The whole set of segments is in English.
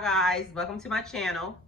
Hi guys, welcome to my channel.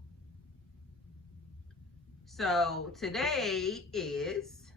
So today is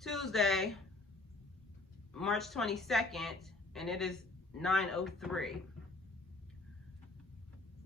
Tuesday, March 22nd, and it is 9:03.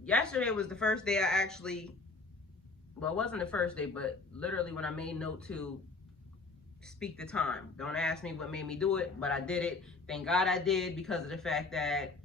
Yesterday was the first day I actually, well, it wasn't the first day, but literally when I made note to speak the time. Don't ask me what made me do it, but I did it. Thank God I did, because of the fact that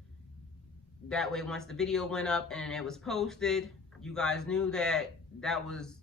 way once the video went up and it was posted, you guys knew that I was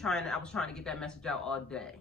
trying to get that message out all day,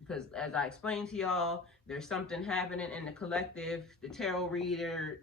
because as I explained to y'all, there's something happening in the collective, the tarot reader,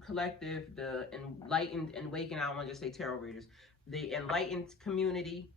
collective, the enlightened and wakened, I don't want to just say tarot readers, the enlightened community,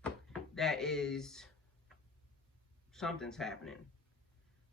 that is, something's happening.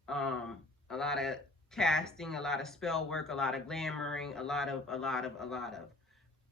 A lot of casting, a lot of spell work, a lot of glamoring, a lot of.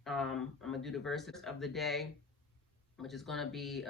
I'm gonna do the verses of the day, which is gonna be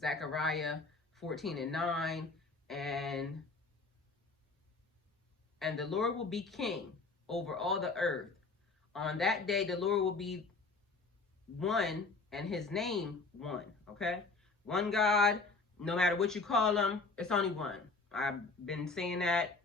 Zechariah 14:9, and the Lord will be king over all the earth. On that day, the Lord will be one, and his name one. Okay, one God. No matter what you call him, it's only one. I've been saying that.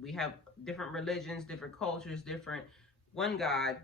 We have different religions, different cultures, different, one God,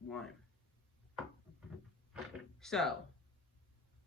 one. So,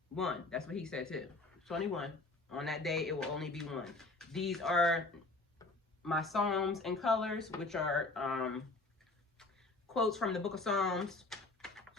one, that's what he said too. It's only one. On that day, it will only be one. These are my Psalms and colors, which are quotes from the book of Psalms.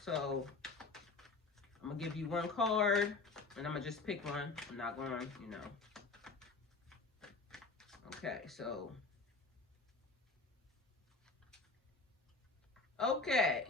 So, I'm going to give you one card, and I'm going to just pick one. I'm not going, Okay, so. Okay.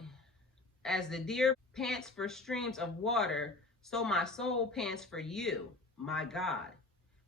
As the deer pants for streams of water, so my soul pants for you, my God.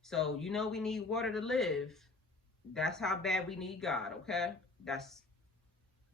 So, we need water to live. That's how bad we need God, okay? That's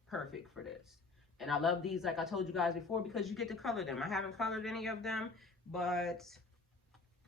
perfect for this. And I love these, like I told you guys before, because you get to color them. I haven't colored any of them, but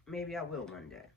maybe I will one day.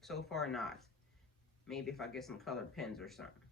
So far, not. Maybe if I get some colored pens or something.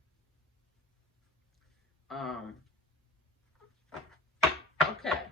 Okay.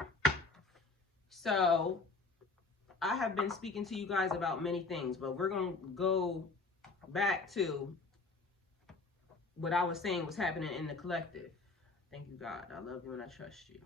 So, I have been speaking to you guys about many things, but we're going to go back to what I was saying was happening in the collective. Thank you, God. I love you and I trust you.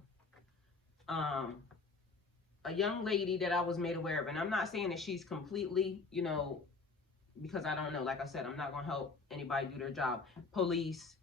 A young lady that I was made aware of, and I'm not saying that she's completely, because I don't know. Like I said, I'm not going to help anybody do their job. Police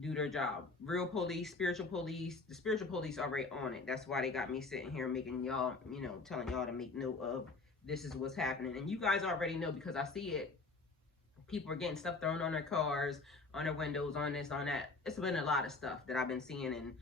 do their job. Real police, spiritual police. The spiritual police are right on it. That's why they got me sitting here making y'all, telling y'all to make note of this is what's happening. And you guys already know, because I see it. People are getting stuff thrown on their cars, on their windows, on this, on that. It's been a lot of stuff that I've been seeing. And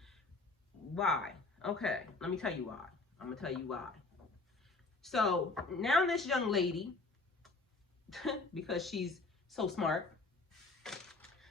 why? Okay, let me tell you why. I'm going to tell you why. So now this young lady, because she's so smart,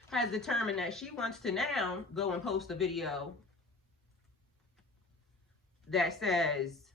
has determined that she wants to now go and post a video that says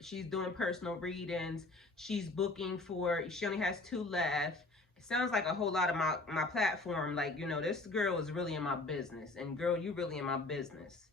she's doing personal readings, she's booking for, she only has 2 left. It sounds like a whole lot of my platform, like, this girl is really in my business, and girl, you really in my business.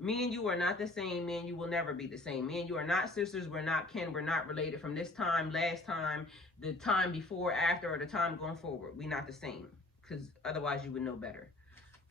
Me and you are not the same. Me and you will never be the same. Me and you are not sisters. We're not kin. We're not related from this time, last time, the time before, after, or the time going forward. We're not the same, because otherwise you would know better.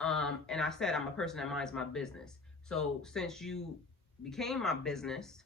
And I said I'm a person that minds my business. So since you became my business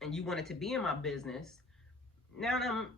and you wanted to be in my business, now I'm,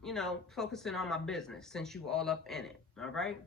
focusing on my business since you all up in it. All right.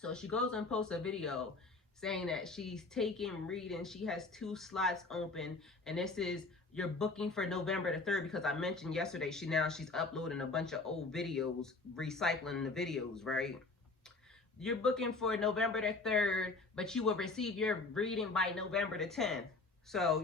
So she goes and posts a video saying that she's taking readings. She has 2 slots open, and this is, you're booking for November the 3rd, because I mentioned yesterday she's uploading a bunch of old videos, recycling the videos, right? You're booking for November the 3rd, but you will receive your reading by November the 10th. So,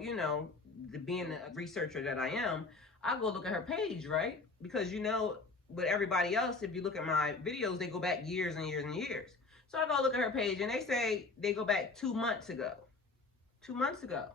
being the researcher that I am, I go look at her page, right? Because, with everybody else, if you look at my videos, they go back years and years and years. So I go look at her page, and they say they go back 2 months ago. 2 months ago.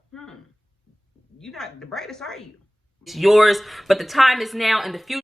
You're not the brightest, are you? It's yours, but the time is now in the future.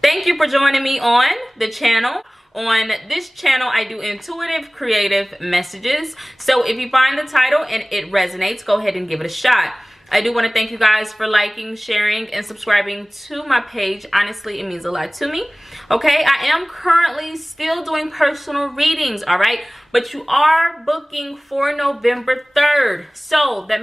Thank Thank you for joining me on the channel. On this channel, I do intuitive, creative messages. So if you find the title and it resonates, go ahead and give it a shot. I do want to thank you guys for liking, sharing, and subscribing to my page. Honestly, it means a lot to me. Okay, I am currently still doing personal readings, all right? But you are booking for November 3rd. So that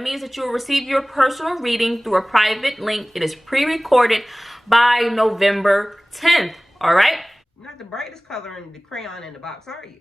means that you will receive your personal reading through a private link. It is pre-recorded by November 10th, all right? Not the brightest color in the crayon in the box, are you?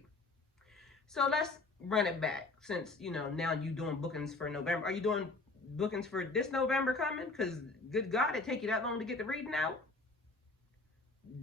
So let's run it back, since, you know, now you doing bookings for November. Are you doing bookings for this November coming? Because good God, it take you that long to get the reading out.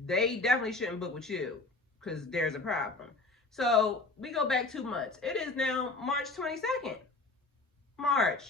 They definitely shouldn't book with you, because there's a problem. So we go back 2 months. It is now March 22nd. March.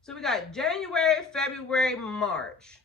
So we got January, February, March.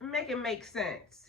Make it make sense.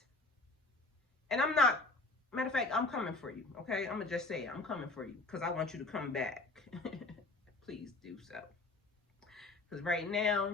And I'm not, matter of fact, I'm coming for you, okay? I'm gonna just say it. I'm coming for you because I want you to come back. Please do so. Because right now,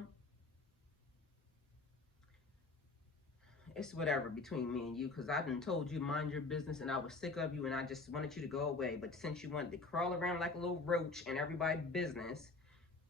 it's whatever between me and you, because I done told you mind your business and I was sick of you and I just wanted you to go away. But since you wanted to crawl around like a little roach in everybody's business,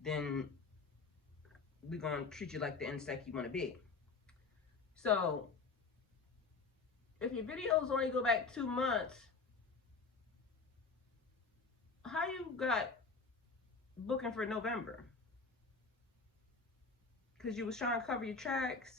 then we're going to treat you like the insect you want to be. So, if your videos only go back 2 months, how you got booking for November? Because you was trying to cover your tracks?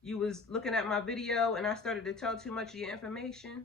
You was looking at my video and I started to tell too much of your information?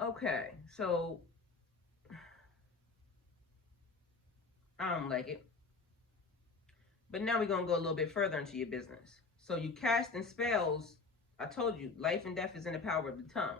Okay, so I don't like it. But now we're going to go a little bit further into your business. So you casting spells. I told you, life and death is in the power of the tongue.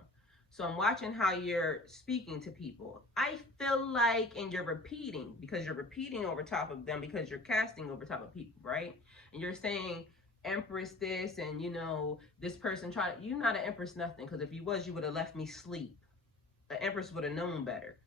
So I'm watching how you're speaking to people. I feel like, and you're repeating, because you're repeating over top of them, because you're casting over top of people, right? And you're saying, Empress this, and you know, this person tried. You're not an Empress nothing, because if you was, you would have left me sleep. An Empress would have known better.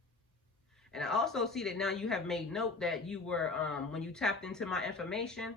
And I also see that now you have made note that you were, when you tapped into my information.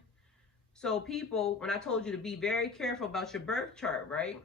So people, when I told you to be very careful about your birth chart, right?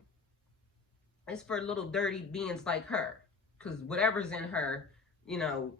It's for little dirty beings like her. Because whatever's in her, you know,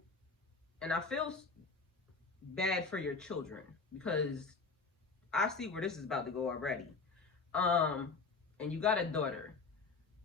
and I feel bad for your children. Because I see where this is about to go already. And you got a daughter.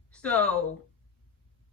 So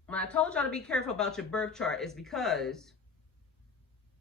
when I told y'all to be careful about your birth chart, it's because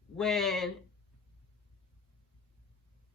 when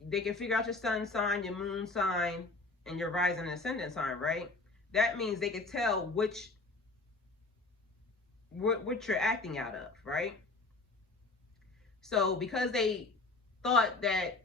they can figure out your sun sign, your moon sign, and your rising and ascendant sign, right? That means they can tell what you're acting out of, right? So because they thought that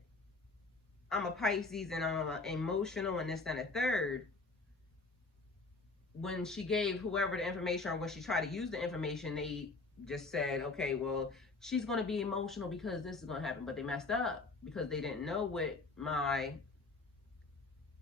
I'm a Pisces and I'm emotional and this, that, and a third, when she gave whoever the information, or when she tried to use the information, they just said, okay, well, she's going to be emotional because this is going to happen. But they messed up because they didn't know what my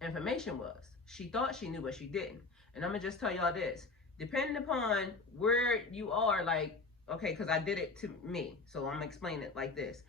information was. She thought she knew, but she didn't. And I'm going to just tell y'all this. Depending upon where you are, like, okay, because I did it to me. So I'm going to explain it like this.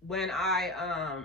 When I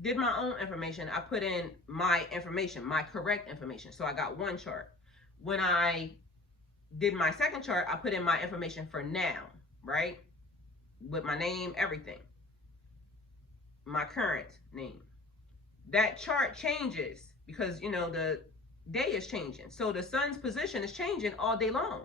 did my own information, I put in my information, my correct information. So I got one chart. When I did my second chart, I put in my information for now, right? With my name, everything. My current name. That chart changes because, you know, the day is changing. So the sun's position is changing all day long.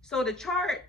So the chart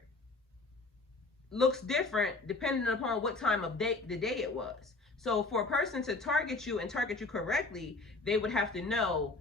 looks different depending upon what time of the day it was. So for a person to target you and target you correctly, they would have to know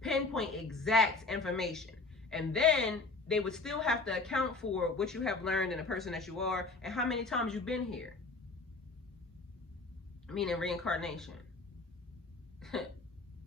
pinpoint exact information. And then they would still have to account for what you have learned and the person that you are and how many times you've been here. Meaning reincarnation.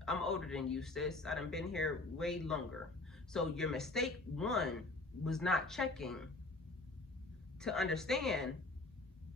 I'm older than you, sis. I done been here way longer. So your mistake one was not checking to understand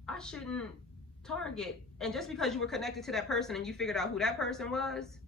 I shouldn't target. And just because you were connected to that person and you figured out who that person was,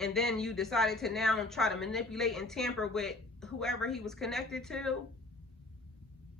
and then you decided to now try to manipulate and tamper with whoever he was connected to.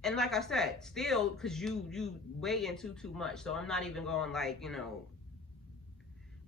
And like I said, still, because you weigh into too much, so I'm not even going like, you know.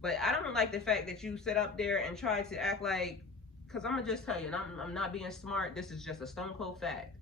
But I don't like the fact that you sit up there and try to act like, because I'm gonna just tell you, and I'm not being smart, this is just a stone cold fact.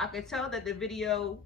I could tell that the video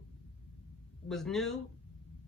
was new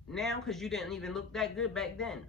now because you didn't even look that good back then.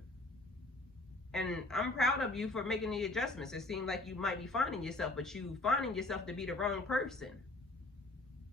And I'm proud of you for making the adjustments. It seemed like you might be finding yourself, but you finding yourself to be the wrong person.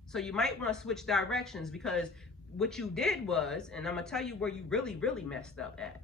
So you might want to switch directions, because what you did was, and I'm going to tell you where you really, really messed up at.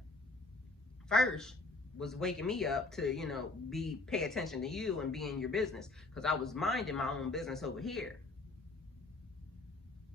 First was waking me up to, you know, pay attention to you and be in your business, because I was minding my own business over here.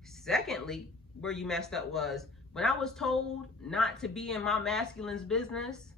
Secondly, where you messed up was when I was told not to be in my masculine's business,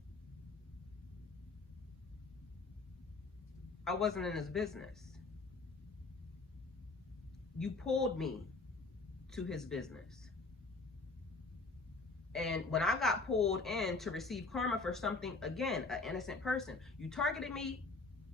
I wasn't in his business. You pulled me to his business. And when I got pulled in to receive karma for something, again, an innocent person, you targeted me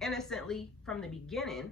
innocently from the beginning.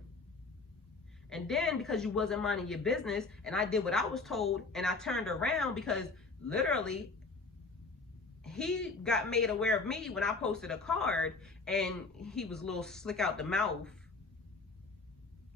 And then because you wasn't minding your business and I did what I was told, and I turned around because literally he got made aware of me when I posted a card, and he was a little slick out the mouth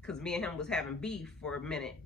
because me and him was having beef for a minute.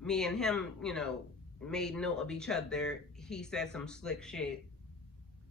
Me and him, you know, made note of each other. He said some slick shit.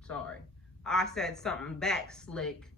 Sorry. I said something back slick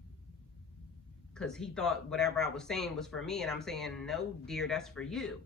because he thought whatever I was saying was for me, and I'm saying, no, dear, that's for you.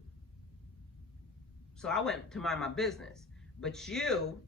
So I went to mind my business. But you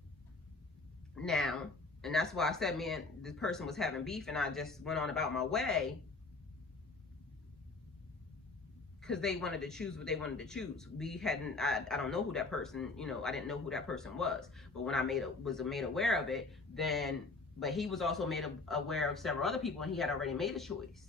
now, and that's why I said me and this person was having beef, and I just went on about my way, because they wanted to choose what they wanted to choose. We hadn't, I don't know who that person, you know, I didn't know who that person was. But when I was made aware of it, then, but he was also made aware of several other people, and he had already made a choice.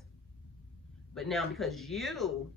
But now because you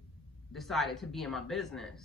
decided to be in my business,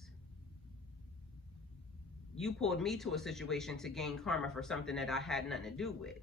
you pulled me to a situation to gain karma for something that I had nothing to do with.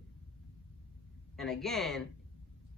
And again,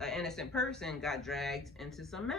an innocent person got dragged into some mess.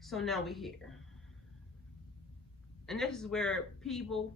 So now we're here. And this is where people,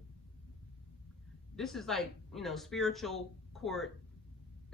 this is like, you know, spiritual court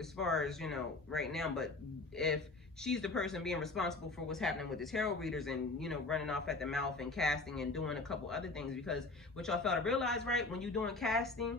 as far as, you know, right now. But if she's the person being responsible for what's happening with the tarot readers and, you know, running off at the mouth and casting and doing a couple other things, because what y'all fail to realize, right, when you're doing casting,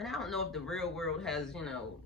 and I don't know if the real world has, you know,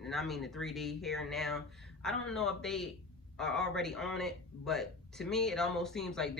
and I mean the 3D here and now, I don't know if they are already on it, but to me, it almost seems like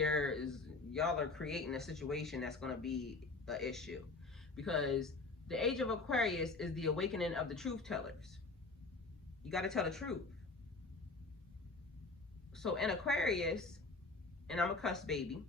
y'all are creating a situation that's going to be an issue, because the age of Aquarius is the awakening of the truth tellers. You got to tell the truth. So in Aquarius, and I'm a cuss baby,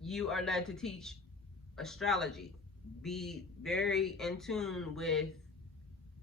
you are led to teach astrology. Be very in tune with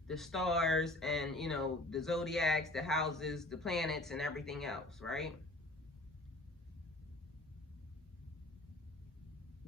the stars and, you know, the zodiacs, the houses, the planets, and everything else, right?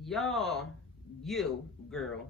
Y'all, you, girl,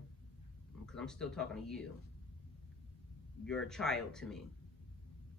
because I'm still talking to you, you're a child to me.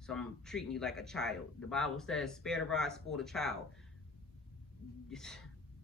So I'm treating you like a child. The Bible says, spare the rod, spoil the child.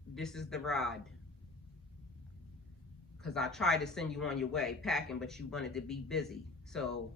This is the rod. Because I tried to send you on your way packing, but you wanted to be busy. So,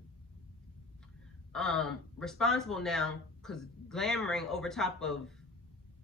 responsible now, because glamoring over top of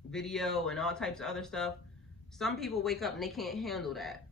video and all types of other stuff, some people wake up and they can't handle that.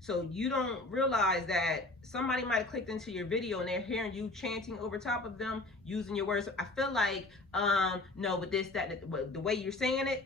So you don't realize that somebody might have clicked into your video and they're hearing you chanting over top of them, using your words. I feel like, no, but this, that, the way you're saying it,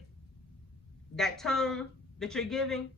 that tone that you're giving,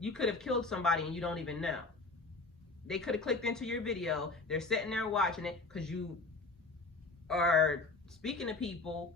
you could have killed somebody and you don't even know. They could have clicked into your video. They're sitting there watching it because you are speaking to people.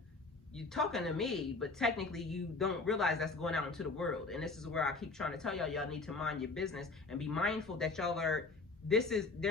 You're talking to me, but technically you don't realize that's going out into the world. And this is where I keep trying to tell y'all need to mind your business and be mindful that y'all are, there's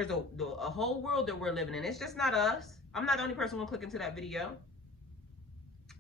a whole world that we're living in. It's just not us. I'm not the only person who will click into that video.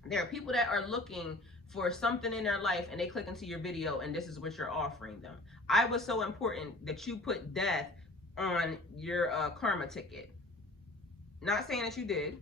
There are people that are looking for something in their life and they click into your video and this is what you're offering them. I was so important that you put death on your karma ticket. Not saying that you did,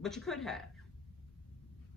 but you could have.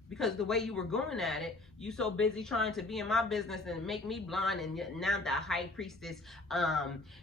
Because the way you were going at it, you so busy trying to be in my business and make me blind, and now the high priestess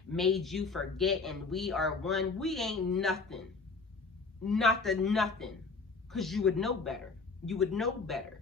made you forget, and we are one. We ain't nothing. Not the nothing. Because you would know better. You would know better.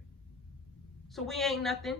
So we ain't nothing.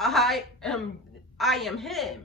I am him.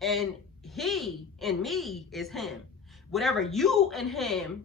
And he and me is him. Whatever you and him,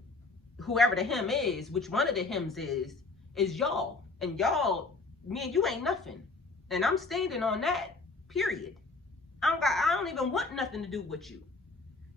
whoever the him is, which one of the hims is y'all. And y'all, me and you ain't nothing. And I'm standing on that, period. I don't even want nothing to do with you.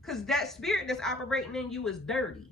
Because that spirit that's operating in you is dirty.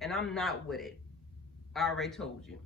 And I'm not with it. I already told you.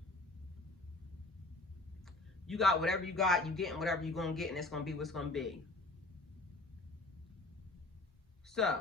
You got whatever you got, you getting whatever you're going to get, and it's going to be what's going to be. So,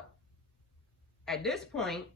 at this point,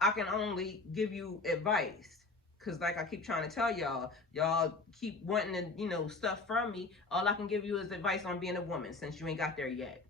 I can only give you advice. Because like I keep trying to tell y'all keep wanting to, you know, stuff from me. All I can give you is advice on being a woman since you ain't got there yet.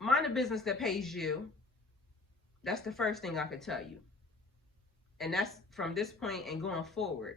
Mind a business that pays you. That's the first thing I could tell you. And that's from this point and going forward.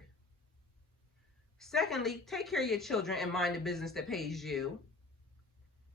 Secondly, take care of your children and mind the business that pays you.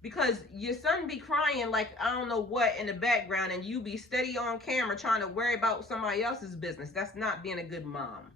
Because your son be crying like I don't know what in the background, and you be steady on camera trying to worry about somebody else's business. That's not being a good mom.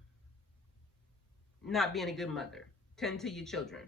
Not being a good mother. Tend to your children.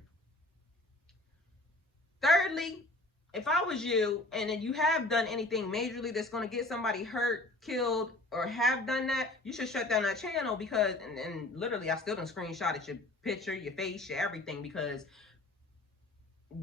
Thirdly, if I was you and you have done anything majorly that's going to get somebody hurt, killed, or have done that, you should shut down that channel because, and literally I still done screenshotted your picture, your face, your everything, because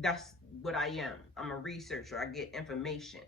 that's what I am. I'm a researcher. I get information.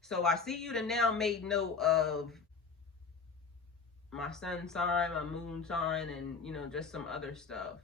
So I see you to now made note of my sun sign, my moon sign, and, you know, just some other stuff,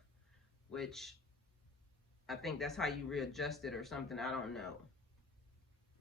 which I think that's how you readjust it or something. I don't know.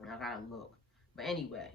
I gotta look. But anyway,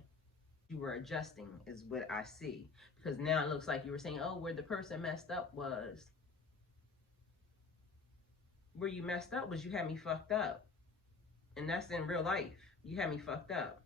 you were adjusting is what I see. Because now it looks like you were saying, oh, where the person messed up was. Where you messed up was you had me fucked up. And that's in real life. You had me fucked up.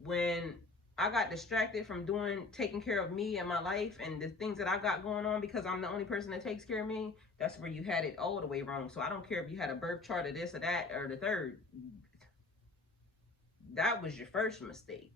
When I got distracted from taking care of me and my life and the things that I got going on because I'm the only person that takes care of me, that's where you had it all the way wrong. So I don't care if you had a birth chart of this or that or the third. That was your first mistake.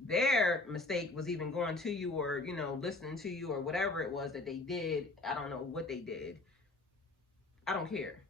Their mistake was even going to you or, you know, listening to you or whatever it was that they did. I don't know what they did. I don't care.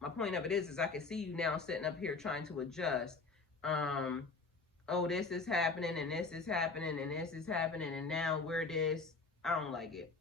My point of it is I can see you now sitting up here trying to adjust. Oh, this is happening and this is happening and this is happening and now we're this. I don't like it.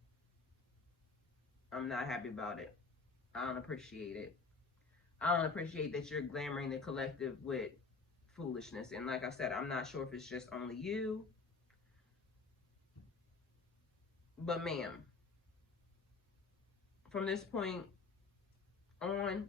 I'm not happy about it. I don't appreciate it. I don't appreciate that you're glamoring the collective with foolishness. And like I said, I'm not sure if it's just only you. But ma'am, from this point on,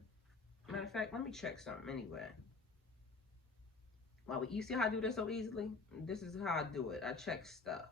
matter of fact, let me check something anyway. Well, you see how I do this so easily? This is how I do it. I check stuff.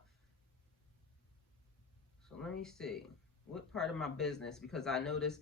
So let me see. What part of my business? Because I notice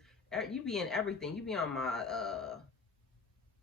you be in everything. You be on my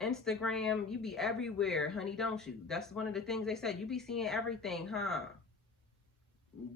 Instagram. You be everywhere, honey, don't you? That's one of the things they said. You be seeing everything, huh?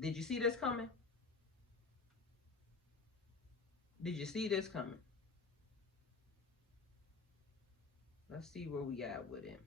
Did you see this coming? Did you see this coming? Let's see where we at with it.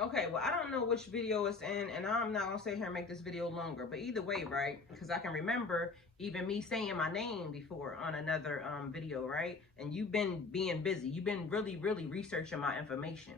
Okay, well, I don't know which video it's in, and I'm not going to sit here and make this video longer. But either way, right, because I can remember even me saying my name before on another video, right? And you've been being busy. You've been really, really researching my information.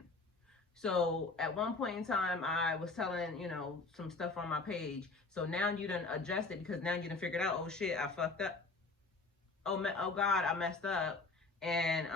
So at one point in time, I was telling, you know, some stuff on my page. So now you done adjusted because now you done figured out, oh, shit, I fucked up. Oh, God, I messed up. And,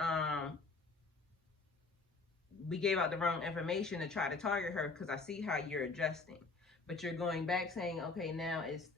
we gave out the wrong information to try to target her because I see how you're adjusting. But you're going back saying, okay, now it's,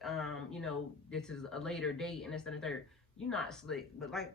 you know, this is a later date and this and the third. You're not slick, but like,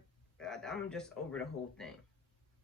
I'm just over the whole thing.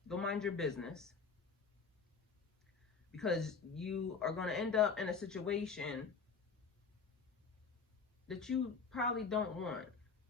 Go mind your business. Because you are going to end up in a situation that you probably don't want.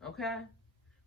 Okay?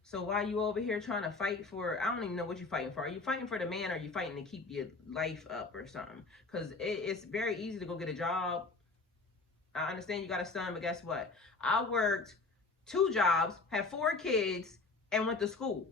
So why you over here trying to fight for, I don't even know what you're fighting for. Are you fighting for the man, or are you fighting to keep your life up or something? Because it's very easy to go get a job. I understand you got a son, but guess what? I worked 2 jobs, had 4 kids, and went to school.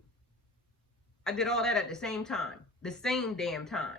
I did all that at the same time. The same damn time.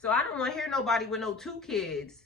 So I don't want to hear nobody with no 2 kids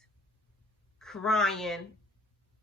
crying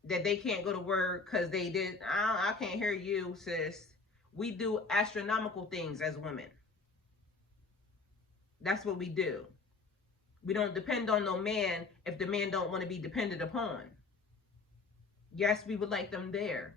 that they can't go to work because they did. I can't hear you, sis. We do astronomical things as women. That's what we do. We don't depend on no man if the man don't want to be depended upon. Yes, we would like them there.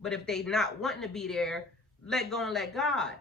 But if they not wanting to be there, let go and let God.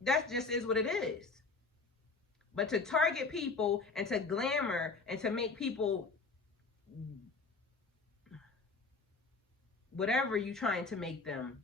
That just is what it is. But to target people and to glamour and to make people whatever you trying to make them,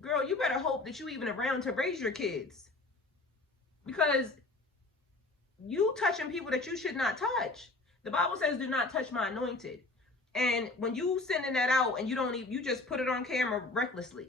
girl, you better hope that you even around to raise your kids. Because you touching people that you should not touch. The Bible says, do not touch my anointed. And when you sending that out and you don't even, you just put it on camera recklessly.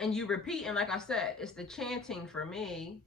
And you repeating, like I said, it's the chanting for me.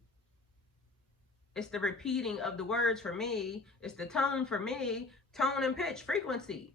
It's the repeating of the words for me. It's the tone for me. Tone and pitch, frequency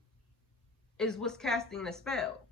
is what's casting the spell.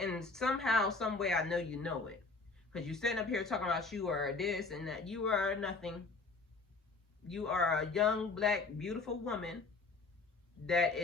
And somehow, some way, I know you know it. Because you're sitting up here talking about you are this and that. You are nothing. You are a young, black, beautiful woman that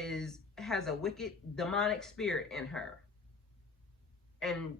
has a wicked, demonic spirit in her. And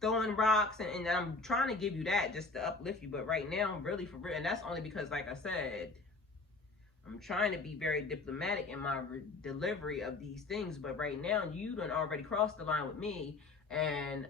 throwing rocks, and I'm trying to give you that just to uplift you. But right now, I'm really for real. And that's only because, like I said, I'm trying to be very diplomatic in my delivery of these things. But right now, you done already crossed the line with me. And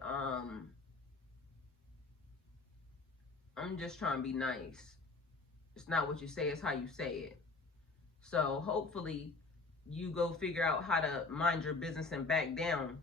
I'm just trying to be nice. It's not what you say, it's how you say it. So hopefully you go figure out how to mind your business and back down.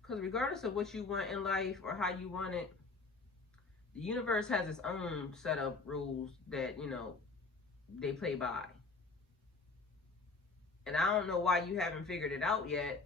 Because regardless of what you want in life or how you want it, the universe has its own set of rules that, they play by. And I don't know why you haven't figured it out yet.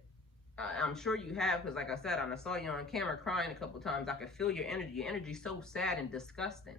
I'm sure you have, because like I said, I saw you on camera crying a couple times. I could feel your energy. Your energy's so sad and disgusting.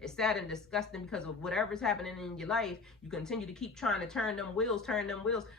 It's sad and disgusting because of whatever's happening in your life. You continue to keep trying to turn them wheels.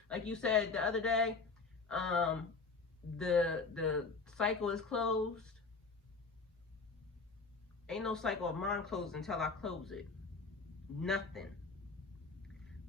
Like you said the other day, the cycle is closed. Ain't no cycle of mine closed until I close it. Nothing.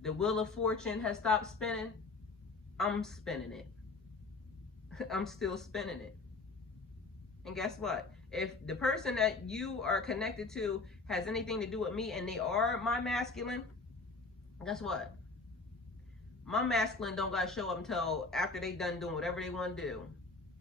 The wheel of fortune has stopped spinning. I'm spinning it. I'm still spinning it. And guess what? If the person that you are connected to has anything to do with me and they are my masculine, guess what? My masculine don't gotta show up until after they done doing whatever they want to do.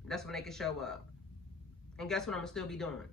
That's when they can show up. And guess what I'm gonna still be doing?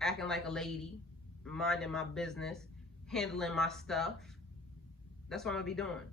Acting like a lady, minding my business, handling my stuff. That's what I'm gonna be doing.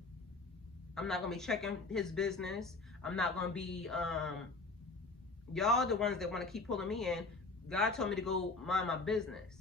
I'm not gonna be checking his business. I'm not gonna be, y'all the ones that want to keep pulling me in. God told me to go mind my business.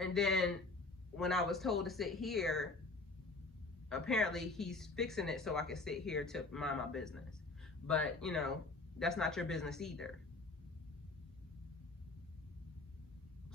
And then when I was told to sit here, apparently he's fixing it so I can sit here to mind my business. But, that's not your business either.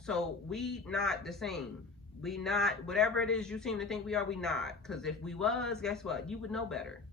So we not the same. We not, whatever it is you seem to think we are, we not. Because if we was, guess what? You would know better.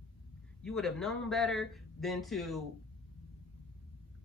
You would have known better than to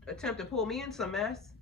attempt to pull me in some mess.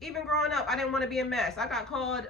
Even growing up, I didn't want to be a mess. I got called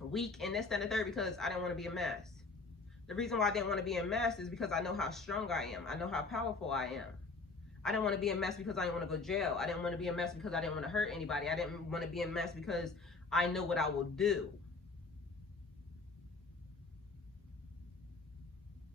weak and this, that, and the third because I didn't want to be a mess. The reason why I didn't want to be a mess is because I know how strong I am. I know how powerful I am. I didn't want to be a mess because I didn't want to go to jail. I didn't want to be a mess because I didn't want to hurt anybody. I didn't want to be a mess because I know what I will do.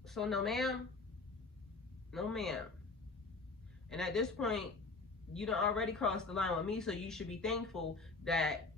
So no ma'am. No ma'am. And at this point, you done already crossed the line with me, so you should be thankful that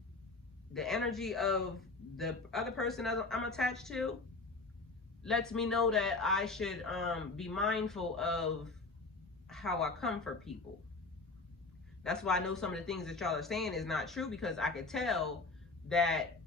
the energy of the other person that I'm attached to lets me know that I should be mindful of how I come for people. That's why I know some of the things that y'all are saying is not true, because I could tell that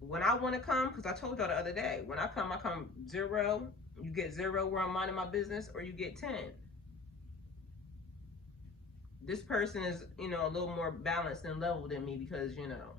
when I want to come, because I told y'all the other day, when I come 0. You get 0 where I'm minding my business, or you get 10. This person is, you know, a little more balanced and level than me, because, you know,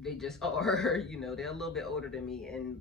they just are, you know, they're a little bit older than me in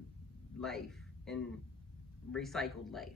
life, in recycled life.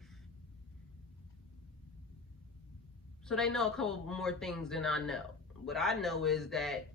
So they know a couple more things than I know. What I know is that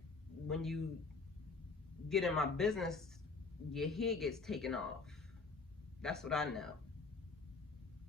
when you get in my business, your head gets taken off. That's what I know.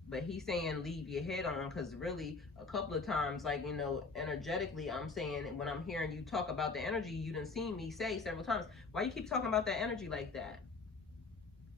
But he's saying leave your head on, because really a couple of times, like, you know, energetically, I'm saying, when I'm hearing you talk about the energy, you done seen me say several times, why you keep talking about that energy like that?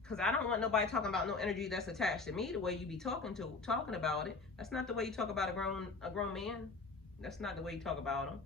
Because I don't want nobody talking about no energy that's attached to me the way you be talking about it. That's not the way you talk about a grown man. That's not the way you talk about him.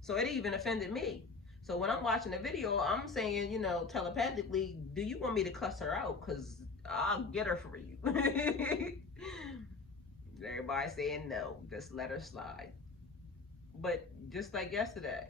So it even offended me. So when I'm watching the video, I'm saying, you know, telepathically, do you want me to cuss her out? Because I'll get her for you. Everybody saying no, just let her slide. But just like yesterday,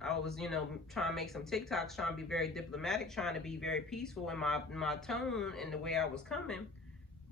I was, you know, trying to make some TikToks, trying to be very diplomatic, trying to be very peaceful in my tone and the way I was coming.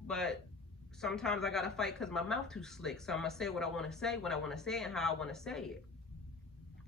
But sometimes I gotta fight because my mouth too slick. So I'm gonna say what I want to say, when I want to say it, and how I want to say it.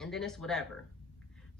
And then it's whatever.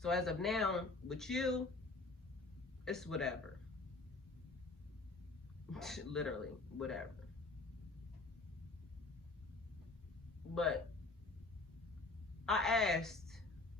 So as of now, with you, it's whatever. Literally, whatever. But I asked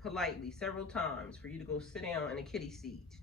politely several times for you to go sit down in a kiddie seat.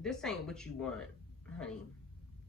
This ain't what you want, honey.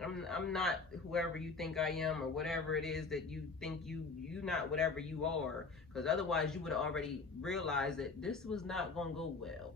I'm not whoever you think I am, or whatever it is that you think you not whatever you are, because otherwise you would have already realized that this was not gonna go well.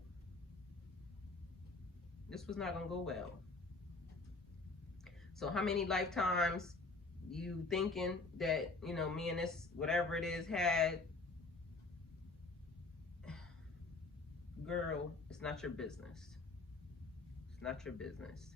This was not gonna go well. So how many lifetimes you thinking that, you know, me and this whatever it is had? Girl, it's not your business. It's not your business.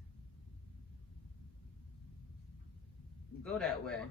Go that way.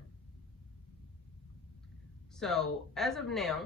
So as of now,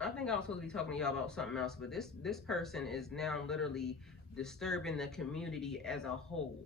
I think I was supposed to be talking to y'all about something else, but this person is now literally disturbing the community as a whole.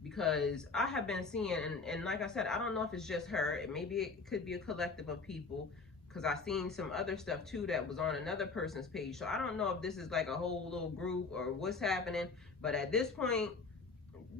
Because I have been seeing, and like I said, I don't know if it's just her. Maybe it could be a collective of people, because I seen some other stuff too that was on another person's page. So I don't know if this is like a whole little group or what's happening. But at this point,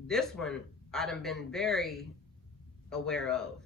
this one I done been very aware of.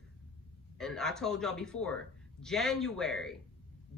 And I told y'all before, January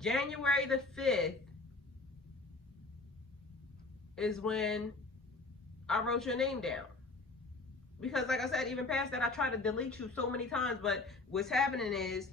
the 5th is when I wrote your name down. Because like I said, even past that, I tried to delete you so many times, but what's happening is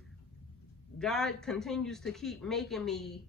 God continues to keep making me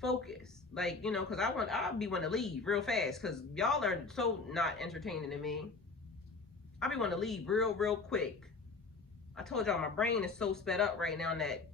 focus. Like, you know, because I'll be wanting to leave real fast, because y'all are so not entertaining to me. I'll be wanting to leave real quick. I told y'all my brain is so sped up right now that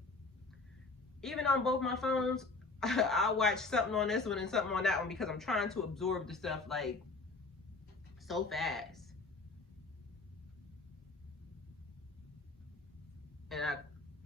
even on both my phones, I watch something on this one and something on that one, because I'm trying to absorb the stuff like so fast. And I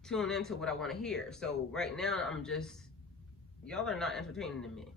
tune into what I want to hear. So right now I'm just, y'all are not entertaining to me.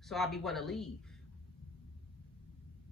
So I'll be wanting to leave.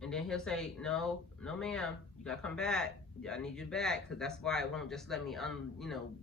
And then he'll say, no ma'am, you gotta come back. I need you back, because that's why it won't just let me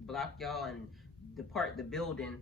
block y'all and depart the building.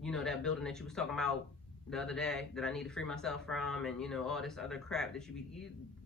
You know, that building that you was talking about the other day that I need to free myself from, and you know, all this other crap that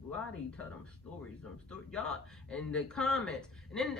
why do you tell them stories, y'all in the comments? And then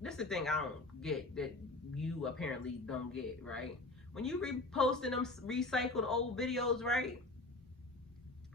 this is the thing I don't get, that you apparently don't get, right? When you reposting them recycled old videos, right,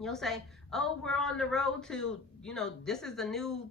you'll say, oh, we're on the road to, you know, this is the new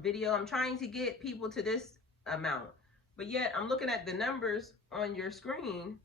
video, I'm trying to get people to this amount. But yet I'm looking at the numbers on your screen.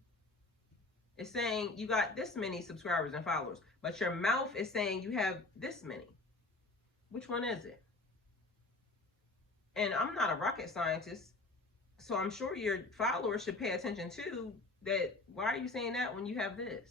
It's saying you got this many subscribers and followers, but your mouth is saying you have this many. Which one is it? And I'm not a rocket scientist, So I'm sure your followers should pay attention to that. Why are you saying that when you have this?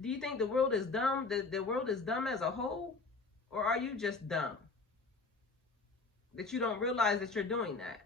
Do you think the world is dumb? The world is dumb as a whole? Or are you just dumb? That you don't realize that you're doing that.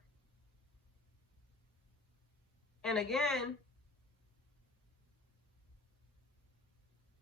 And again,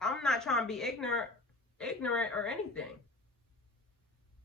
I'm not trying to be ignorant or anything.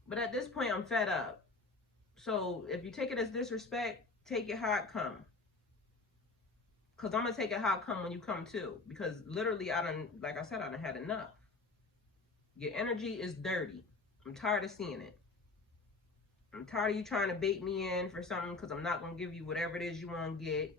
But at this point, I'm fed up. So if you take it as disrespect, take it how it come. Because I'm going to take it how it come when you come too. Because literally, like I said, I done had enough. Your energy is dirty. I'm tired of seeing it. I'm tired of you trying to bait me in for something because I'm not going to give you whatever it is you want to get.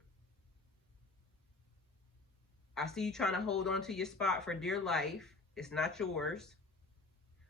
I see you trying to hold on to your spot for dear life. It's not yours.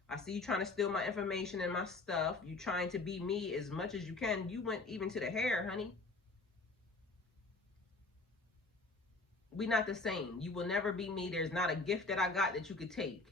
I see you trying to steal my information and my stuff. You trying to be me as much as you can. You went even to the hair, honey. We not the same. You will never be me. There's not a gift that I got that you could take.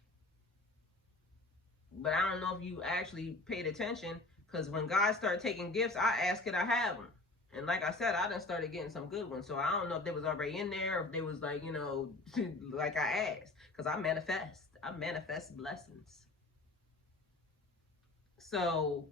But I don't know if you actually paid attention, because when God started taking gifts, I asked, could I have them? And like I said, I done started getting some good ones. So I don't know if they was already in there, or if they was like, you know, like I asked. Because I manifest blessings. So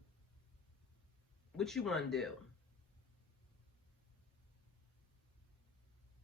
what you want to do?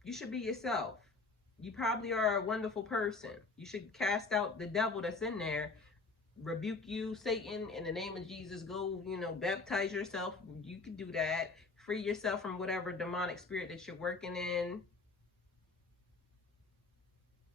You should be yourself. You probably are a wonderful person. You should cast out the devil that's in there. Rebuke you, Satan, in the name of Jesus. Go, you know, baptize yourself. You can do that. Free yourself from whatever demonic spirit that you're working in.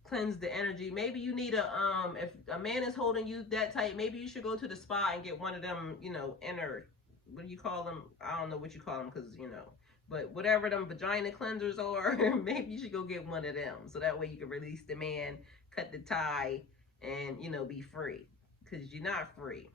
Cleanse the energy. Maybe you need if a man is holding you that tight, maybe you should go to the spa and get one of them, you know, inner, what do you call them? I don't know what you call them, because, you know, but whatever them vagina cleansers are, maybe you should go get one of them. So that way you can release the man, cut the tie, and, you know, be free. Because you're not free.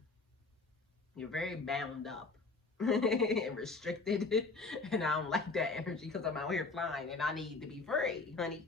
You're very bound up and restricted. And I don't like that energy, because I'm out here flying and I need to be free, honey.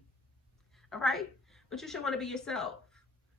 All right? But you should want to be yourself,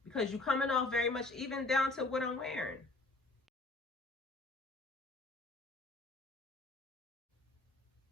because you're coming off very much, even down to what I'm wearing.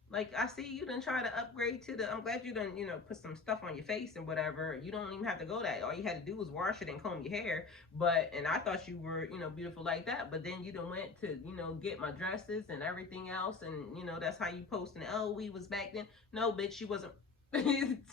Like, I see you done try to upgrade to the, I'm glad you done, you know, put some stuff on your face and whatever. You don't even have to go that. All you had to do was wash it and comb your hair. But, and I thought you were, you know, beautiful like that. But then you done went to, you know, get my dresses and everything else. And, you know, that's how you posting, oh, we was back then. No, bitch, you wasn't.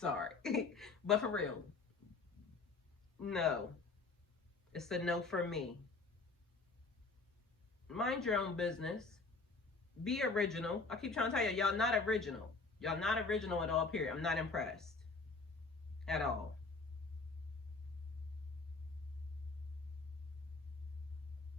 Sorry. But for real. No. It's a no for me. Mind your own business. Be original. I keep trying to tell you, y'all not original. Y'all not original at all, period. I'm not impressed. At all.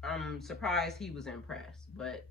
I'm surprised he was impressed. But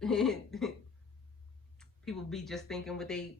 people be just thinking what they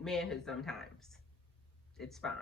manhood sometimes. It's fine.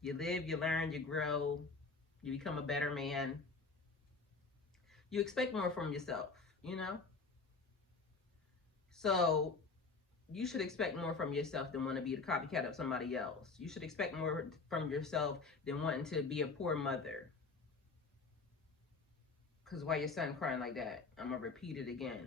You live, you learn, you grow, you become a better man. You expect more from yourself, you know? So you should expect more from yourself than want to be the copycat of somebody else. You should expect more from yourself than wanting to be a poor mother. Because why your son crying like that? I'm going to repeat it again.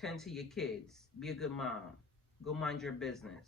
Tend to your kids. Be a good mom. Go mind your business.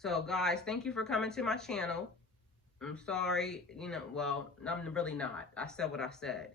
So guys, thank you for coming to my channel. I'm sorry, you know, well, I'm really not. I said what I said.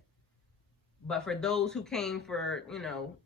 But for those who came for, you know,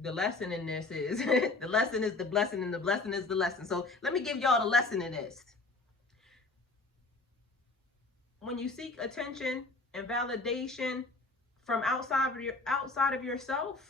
the lesson in this is, the lesson is the blessing, and the blessing is the lesson. So let me give y'all the lesson in this. When you seek attention and validation from outside of yourself,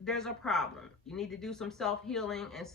there's a problem. You need to do some self-healing and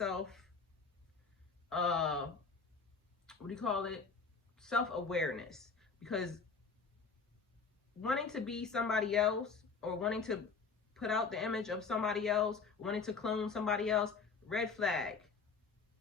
what do you call it? Self-awareness. Because wanting to be somebody else, or wanting to put out the image of somebody else, wanting to clone somebody else, red flag.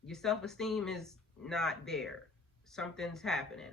Your self-esteem is not there. Something's happening.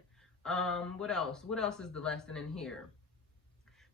What else? What else is the lesson in here?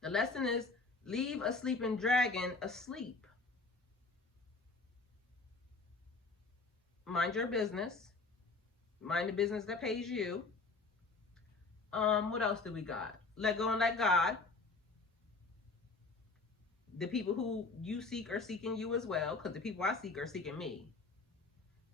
The lesson is, leave a sleeping dragon asleep. Mind your business. Mind the business that pays you. What else do we got? Let go and let God. The people who you seek are seeking you as well, because the people I seek are seeking me.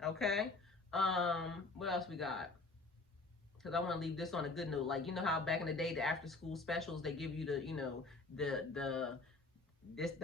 Okay. What else we got? Because I want to leave this on a good note. Like, you know how back in the day, the after school specials, they give you the, you know, the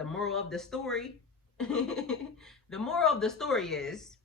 moral of the story. The moral of the story is,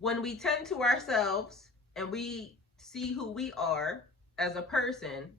when we tend to ourselves and we see who we are as a person,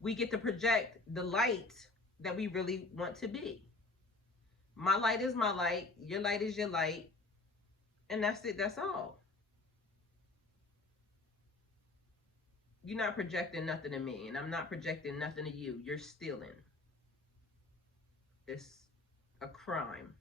we get to project the light that we really want to be. My light is my light, your light is your light, and that's it, that's all. You're not projecting nothing to me, and I'm not projecting nothing to you. You're stealing. It's a crime.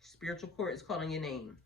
Spiritual court is calling your name.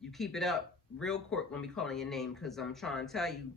You keep it up, real court gonna be calling your name, because I'm trying to tell you,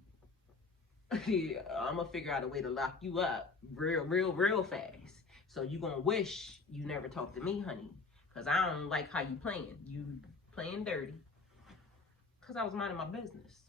I'm gonna figure out a way to lock you up real fast. So you gonna wish you never talked to me, honey, because I don't like how you playing. You playing dirty. Because I was minding my business.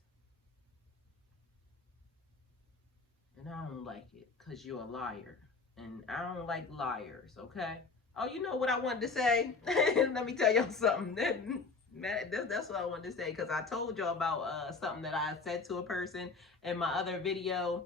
And I don't like it, because you're a liar. And I don't like liars, okay? Oh, you know what I wanted to say? Let me tell y'all something. That's what I wanted to say, because I told y'all about something that I said to a person in my other video,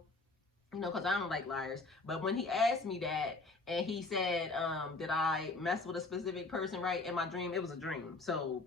you know, because I don't like liars. But when he asked me that, and he said, did I mess with a specific person, right, in my dream? It was a dream. So,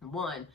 one,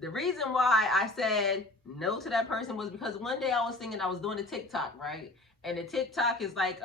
the reason why I said no to that person was because one day I was thinking, I was doing a TikTok, right? And the TikTok is like,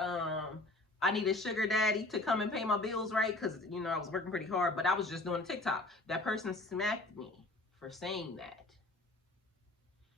I need a sugar daddy to come and pay my bills, right? Because, you know, I was working pretty hard, but I was just doing a TikTok. That person smacked me for saying that.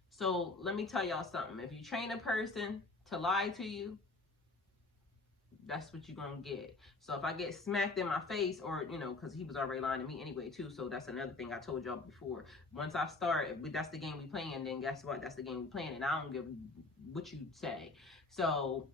So let me tell y'all something. If you train a person to lie to you, that's what you're gonna get. So if I get smacked in my face, or, you know, because he was already lying to me anyway too, so that's another thing I told y'all before. Once I start, if that's the game we playing, then guess what? That's the game we playing, and I don't give what you say. So,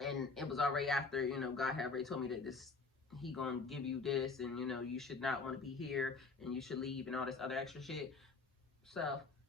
and it was already after, you know, God had already told me that this, he gonna give you this, and, you know, you should not want to be here, and you should leave, and all this other extra shit.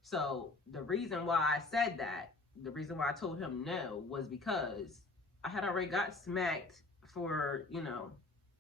So the reason why I said that, the reason why I told him no, was because I had already got smacked for, you know,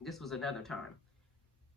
this was another time.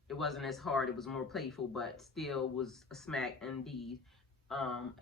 It wasn't as hard, it was more playful, but still was a smack indeed,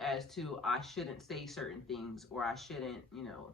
as to I shouldn't say certain things, or I shouldn't, you know.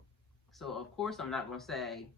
So of course I'm not gonna say,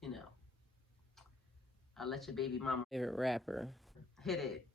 you know, I let your baby mama favorite rapper hit it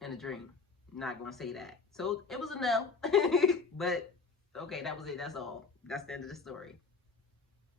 in a dream. I'm not gonna say that. So it was a no. But okay, that was it. That's all. That's the end of the story.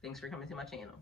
Thanks for coming to my channel.